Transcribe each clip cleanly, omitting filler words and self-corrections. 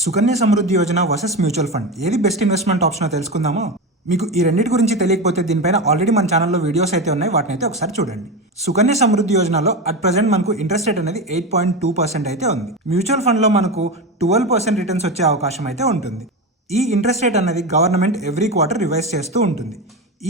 Sukanya Samriddhi Yojana versus mutual fund ఏది best investment option తెలుసుకుందామా? మీకు ఈ రెండింటి గురించి తెలియకపోతే దీనిపైన ఆల్రెడీ మన ఛానల్లో వీడియోస్ అయితే ఉన్నాయి, వాటిని అయితే ఒకసారి చూడండి. సుకన్య సమృద్ధి యోజనలో అట్ ప్రెజెంట్ మనకు ఇంట్రెస్ట్ రేట్ అనేది 8.2% అయితే ఉంది. మ్యూచువల్ ఫండ్లో మనకు 12% రిటర్న్స్ వచ్చే అవకాశం అయితే ఉంటుంది. ఈ ఇంట్రెస్ట్ రేట్ అనేది గవర్నమెంట్ ఎవ్రీ క్వార్టర్ రివైజ్ చేస్తూ ఉంటుంది.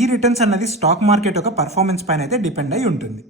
ఈ రిటర్న్స్ అన్నది స్టాక్ మార్కెట్ యొక్క పర్ఫార్మెన్స్ పైన అయితే డిపెండ్ అయి ఉంటుంది.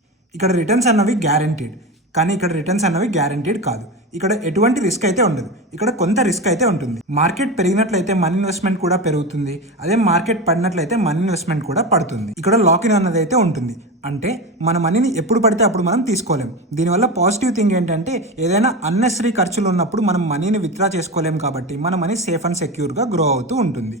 ఇక్కడ రిటర్న్స్ అన్నవి గ్యారంటీడ్, కానీ ఇక్కడ రిటర్న్స్ అన్నవి గ్యారంటీడ్ కాదు. ఇక్కడ ఎటువంటి రిస్క్ అయితే ఉండదు, ఇక్కడ కొంత రిస్క్ అయితే ఉంటుంది. మార్కెట్ పెరిగినట్లయితే మనీ ఇన్వెస్ట్మెంట్ కూడా పెరుగుతుంది, అదే మార్కెట్ పడినట్లయితే మనీ ఇన్వెస్ట్మెంట్ కూడా పడుతుంది. ఇక్కడ లాక్-ఇన్ అన్నది అయితే ఉంటుంది, అంటే మన మనీని ఎప్పుడు పడితే అప్పుడు మనం తీసుకోలేం. దీనివల్ల పాజిటివ్ థింగ్ ఏంటంటే ఏదైనా అన్నెసరీ ఖర్చులు ఉన్నప్పుడు మనం మనీని విత్డ్రా చేసుకోలేం, కాబట్టి మన మనీ సేఫ్ అండ్ సెక్యూర్గా గ్రో అవుతూ ఉంటుంది.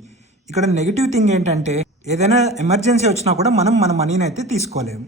ఇక్కడ నెగిటివ్ థింగ్ ఏంటంటే ఏదైనా ఎమర్జెన్సీ వచ్చినా కూడా మనం మన మనీని అయితే తీసుకోలేము.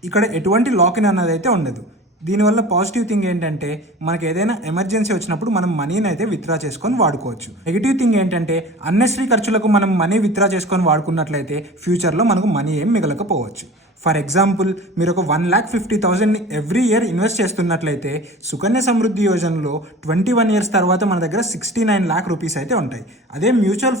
ఇక్కడ ఎటువంటి లాక్-ఇన్ అన్నది అయితే ఉండదు. దీనివల్ల పాజిటివ్ థింగ్ ఏంటంటే మనకి ఏదైనా ఎమర్జెన్సీ వచ్చినప్పుడు మనం మనీని అయితే విత్డ్రా చేసుకొని వాడుకోవచ్చు. నెగిటివ్ థింగ్ ఏంటంటే అన్నెసరీ ఖర్చులకు మనం మనీ విత్డ్రా చేసుకొని వాడుకున్నట్లయితే ఫ్యూచర్లో మనకు మనీ ఏం మిగలకపోవచ్చు. ఫర్ ఎగ్జాంపుల్, మీరు ఒక 1,50,000ని ఎవ్రీ ఇయర్ ఇన్వెస్ట్ చేస్తున్నట్లయితే సుకన్య సమృద్ధి యోజనలో 21 ఇయర్స్ తర్వాత మన దగ్గర 69 lakh రూపీస్ అయితే ఉంటాయి. అదే మ్యూచువల్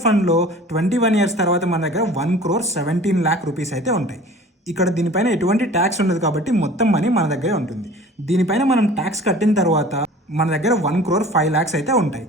ఫండ్లో 21 ఇయర్స్ తర్వాత మన దగ్గర 1,17 lakh రూపీస్ అయితే ఉంటాయి. ఇక్కడ దీనిపైన ఎటువంటి ట్యాక్స్ ఉండదు, కాబట్టి మొత్తం మనీ మన దగ్గరే ఉంటుంది. దీనిపైన మనం ట్యాక్స్ కట్టిన తర్వాత మన దగ్గర 1,05 lakhs అయితే ఉంటాయి.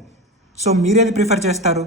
సో మీరేది ప్రిఫర్ చేస్తారు?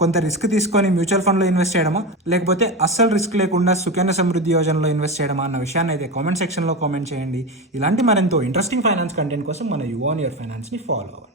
కొంత రిస్క్ తీసుకొని మ్యూచువల్ ఫండ్లో ఇన్వెస్ట్ చేయడమా, లేకపోతే అస్సలు రిస్క్ లేకుండా సుకన్య సమృద్ధి యోజనలో ఇన్వెస్ట్ చేయడమా అన్న విషయాన్ని అయితే కామెంట్ సెక్షన్లో కామెంట్ చేయండి. ఇలాంటి మరెంతో ఇంట్రెస్టింగ్ ఫైనాన్స్ కంటెంట్ కోసం మన యు ఆన్ యువర్ ఫైనాన్స్ని ఫాలో అవ్వండి.